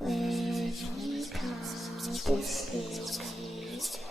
When he comes to sleep,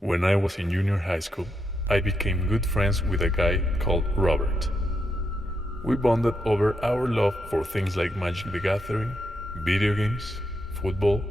When I was in junior high school, I became good friends with a guy called Robert. We bonded over our love for things like Magic the Gathering, video games, football,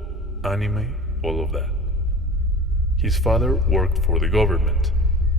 anime, all of that. His father worked for the government,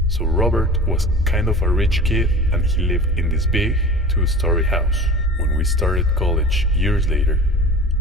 so Robert was kind of a rich kid and he lived in this big two-story house. When we started college years later,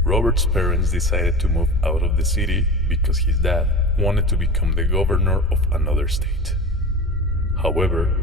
Robert's parents decided to move out of the city because his dad wanted to become the governor of another state. However,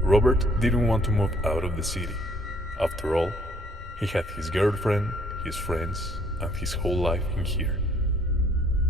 Robert didn't want to move out of the city. After all, he had his girlfriend, his friends, and his whole life in here.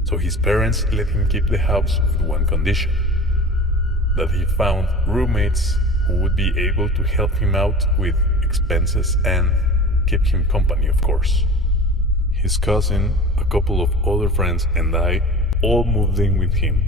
So his parents let him keep the house with one condition: that he found roommates who would be able to help him out with expenses and keep him company, of course. His cousin, a couple of other friends, and I all moved in with him.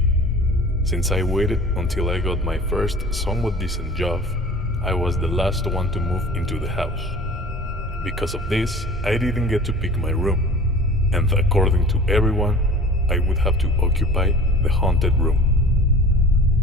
Since I waited until I got my first somewhat decent job, I was the last one to move into the house. Because of this, I didn't get to pick my room, and according to everyone, I would have to occupy the haunted room.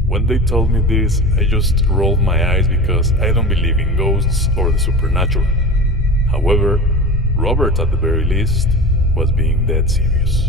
When they told me this, I just rolled my eyes because I don't believe in ghosts or the supernatural. However, Robert, at the very least, was being dead serious.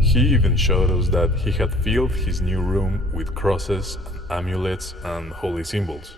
He even showed us that he had filled his new room with crosses, amulets, and holy symbols,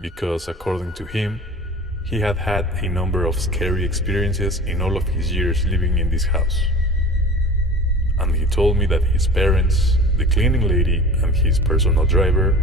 because according to him, he had had a number of scary experiences in all of his years living in this house. And he told me that his parents, the cleaning lady, and his personal driver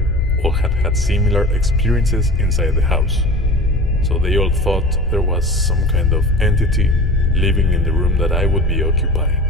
all had had similar experiences inside the house. So they all thought there was some kind of entity living in the room that I would be occupying.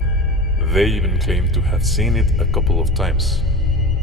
They even claimed to have seen it a couple of times.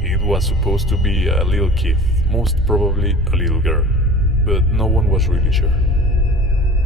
It was supposed to be a little kid, most probably a little girl, but no one was really sure.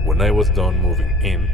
When I was done moving in,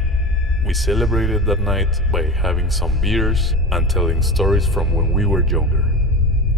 we celebrated that night by having some beers and telling stories from when we were younger.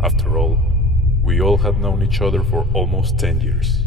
After all, we all had known each other for almost 10 years.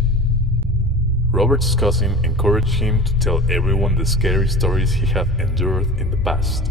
Robert's cousin encouraged him to tell everyone the scary stories he had endured in the past,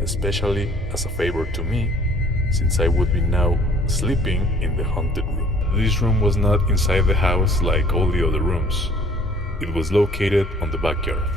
especially as a favor to me, since I would be now sleeping in the haunted room. This room was not inside the house like all the other rooms. It was located on the backyard,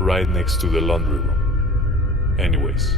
right next to the laundry room. Anyways,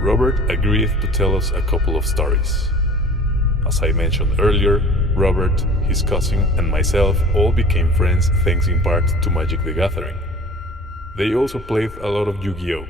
Robert agreed to tell us a couple of stories. As I mentioned earlier, Robert, his cousin, and myself all became friends thanks in part to Magic the Gathering. They also played a lot of Yu-Gi-Oh!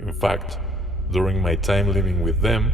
In fact, during my time living with them,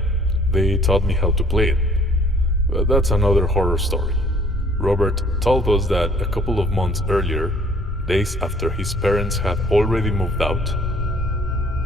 they taught me how to play it. But that's another horror story. Robert told us that a couple of months earlier, days after his parents had already moved out,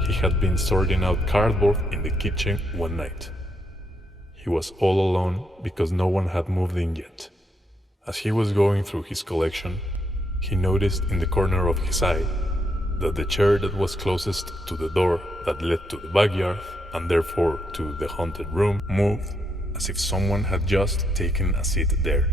he had been sorting out cardboard in the kitchen one night. He was all alone because no one had moved in yet. As he was going through his collection, he noticed in the corner of his eye that the chair that was closest to the door that led to the backyard, and therefore to the haunted room, moved as if someone had just taken a seat there.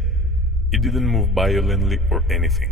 It didn't move violently or anything.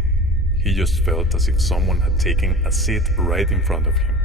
He just felt as if someone had taken a seat right in front of him.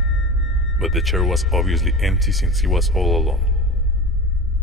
But the chair was obviously empty since he was all alone.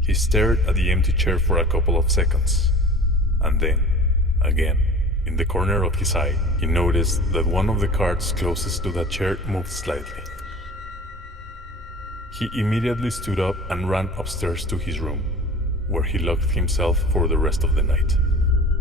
He stared at the empty chair for a couple of seconds, and then, again, in the corner of his eye, he noticed that one of the cards closest to that chair moved slightly. He immediately stood up and ran upstairs to his room, where he locked himself for the rest of the night.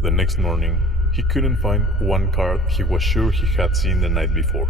The next morning, he couldn't find one card he was sure he had seen the night before.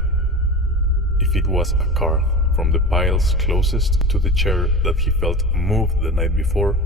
If it was a card from the piles closest to the chair that he felt moved the night before,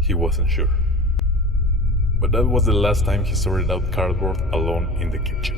he wasn't sure. But that was the last time he sorted out cardboard alone in the kitchen.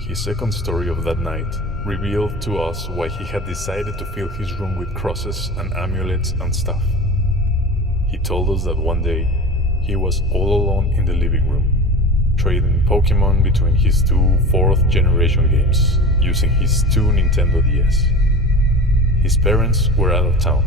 His second story of that night revealed to us why he had decided to fill his room with crosses and amulets and stuff. He told us that one day he was all alone in the living room, trading Pokemon between his two 4th generation games, using his 2 Nintendo DS. His parents were out of town.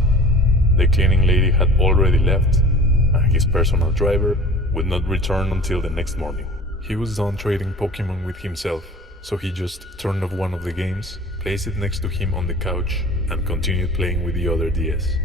The cleaning lady had already left, and his personal driver would not return until the next morning. He was done trading Pokemon with himself, so he just turned off one of the games, placed it next to him on the couch, and continued playing with the other DS.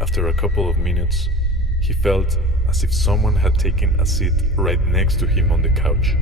After a couple of minutes, he felt as if someone had taken a seat right next to him on the couch.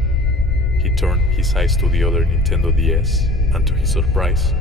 He turned his eyes to the other Nintendo DS, and to his surprise,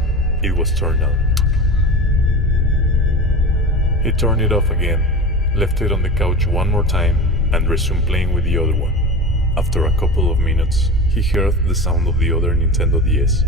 it was turned on. He turned it off again, left it on the couch one more time, and resumed playing with the other one. After a couple of minutes, he heard the sound of the other Nintendo DS.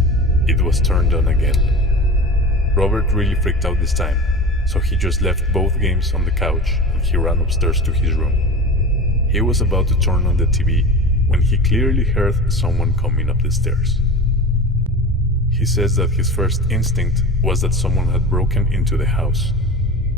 It was turned on again. Robert really freaked out this time, so he just left both games on the couch and he ran upstairs to his room. He was about to turn on the TV when he clearly heard someone coming up the stairs. He says that his first instinct was that someone had broken into the house,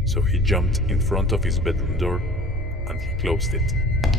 so he jumped in front of his bedroom door and he closed it.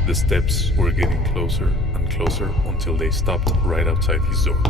The steps were getting closer and closer until they stopped right outside his door.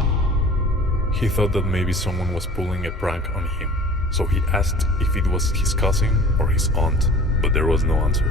He thought that maybe someone was pulling a prank on him, so he asked if it was his cousin or his aunt, but there was no answer.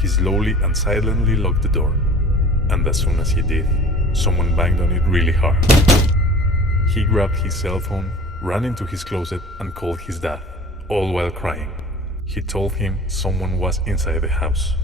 He slowly and silently locked the door, and as soon as he did, someone banged on it really hard. He grabbed his cell phone, ran into his closet, and called his dad, all while crying. He told him someone was inside the house.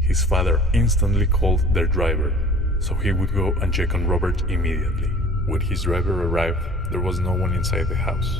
His father instantly called their driver, so he would go and check on Robert immediately. When his driver arrived, there was no one inside the house,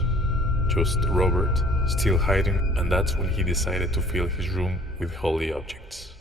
just Robert, still hiding, and that's when he decided to fill his room with holy objects.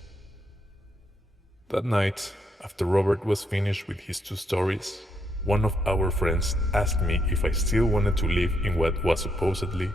That night, after Robert was finished with his 2 stories, one of our friends asked me if I still wanted to live in what was supposedly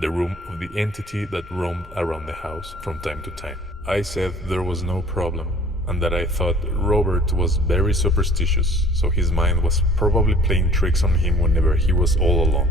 the room of the entity that roamed around the house from time to time. I said there was no problem, and that I thought Robert was very superstitious, so his mind was probably playing tricks on him whenever he was all alone.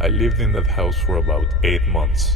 I lived in that house for about 8 months.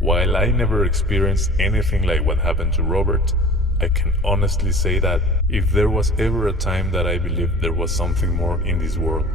While I never experienced anything like what happened to Robert, I can honestly say that if there was ever a time that I believed there was something more in this world,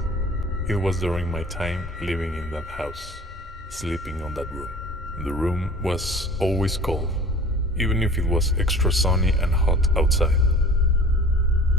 it was during my time living in that house, sleeping on that room. The room was always cold, even if it was extra sunny and hot outside.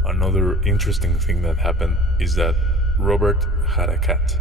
Another interesting thing that happened is that Robert had a cat,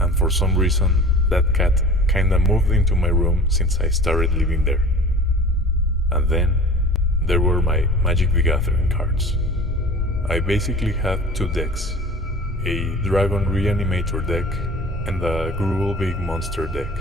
and for some reason that cat kinda moved into my room since I started living there. And then there were my Magic the Gathering cards. I basically had 2 decks, a Dragon Reanimator deck and a Gruul Big Monster deck.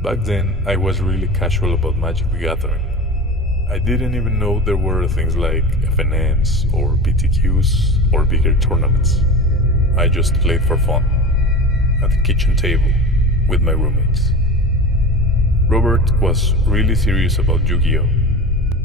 Back then, I was really casual about Magic the Gathering. I didn't even know there were things like FNMs or PTQs or bigger tournaments. I just played for fun, at the kitchen table, with my roommates. Robert was really serious about Yugioh,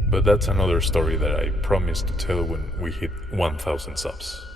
but that's another story that I promised to tell when we hit 1000 subs.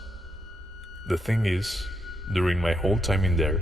The thing is, during my whole time in there,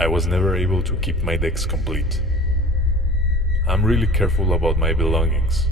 I was never able to keep my decks complete. I'm really careful about my belongings,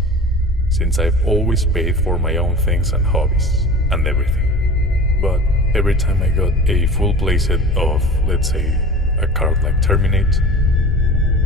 since I've always paid for my own things and hobbies, and everything. But every time I got a full playset of, let's say, a card like Terminate,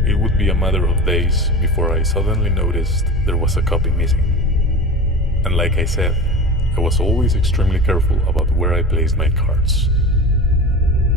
it would be a matter of days before I suddenly noticed there was a copy missing. And like I said, I was always extremely careful about where I placed my cards.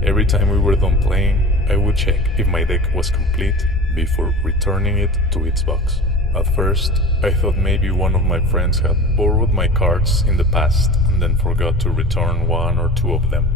Every time we were done playing, I would check if my deck was complete before returning it to its box. At first, I thought maybe one of my friends had borrowed my cards in the past and then forgot to return 1 or 2 of them.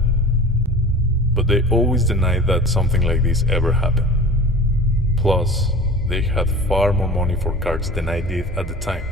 But they always denied that something like this ever happened. Plus, they had far more money for cards than I did at the time,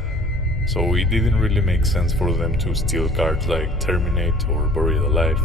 so it didn't really make sense for them to steal cards like Terminate or Buried Alive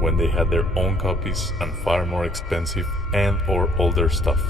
when they had their own copies and far more expensive and or older stuff.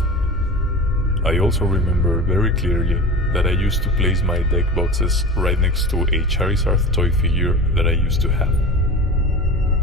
I also remember very clearly that I used to place my deck boxes right next to a Charizard toy figure that I used to have.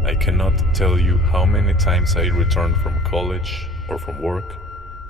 I cannot tell you how many times I returned from college or from work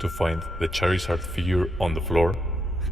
to find the Charizard figure on the floor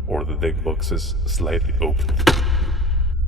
or the deck boxes slightly open.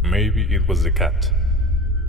Maybe it was the cat,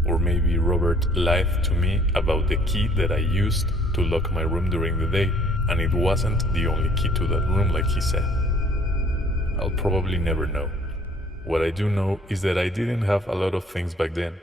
or maybe Robert lied to me about the key that I used to lock my room during the day, and it wasn't the only key to that room like he said. I'll probably never know. What I do know is that I didn't have a lot of things back then.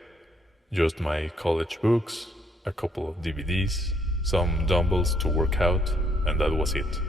Just my college books, a couple of DVDs, some dumbbells to work out, and that was it.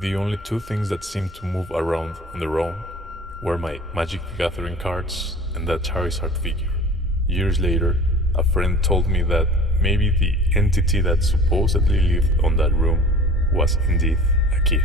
The only two things that seemed to move around on their own were my Magic the Gathering cards and that Charizard figure. Years later, a friend told me that maybe the entity that supposedly lived on that room was indeed a kid.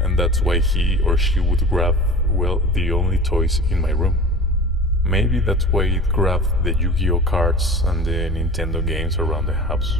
And that's why he or she would grab, well, the only toys in my room. Maybe that's why it grabbed the Yu-Gi-Oh cards and the Nintendo games around the house.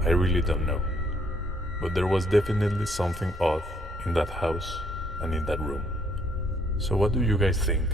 I really don't know. But there was definitely something odd in that house and in that room. So what do you guys think?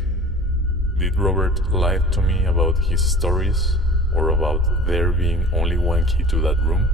Did Robert lie to me about his stories, or about there being only one key to that room?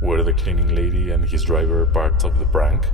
Were the cleaning lady and his driver part of the prank?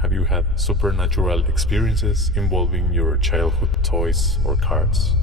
Have you had supernatural experiences involving your childhood toys or cards?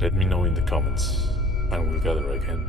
Let me know in the comments, and we'll gather again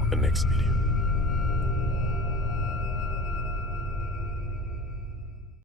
on the next video.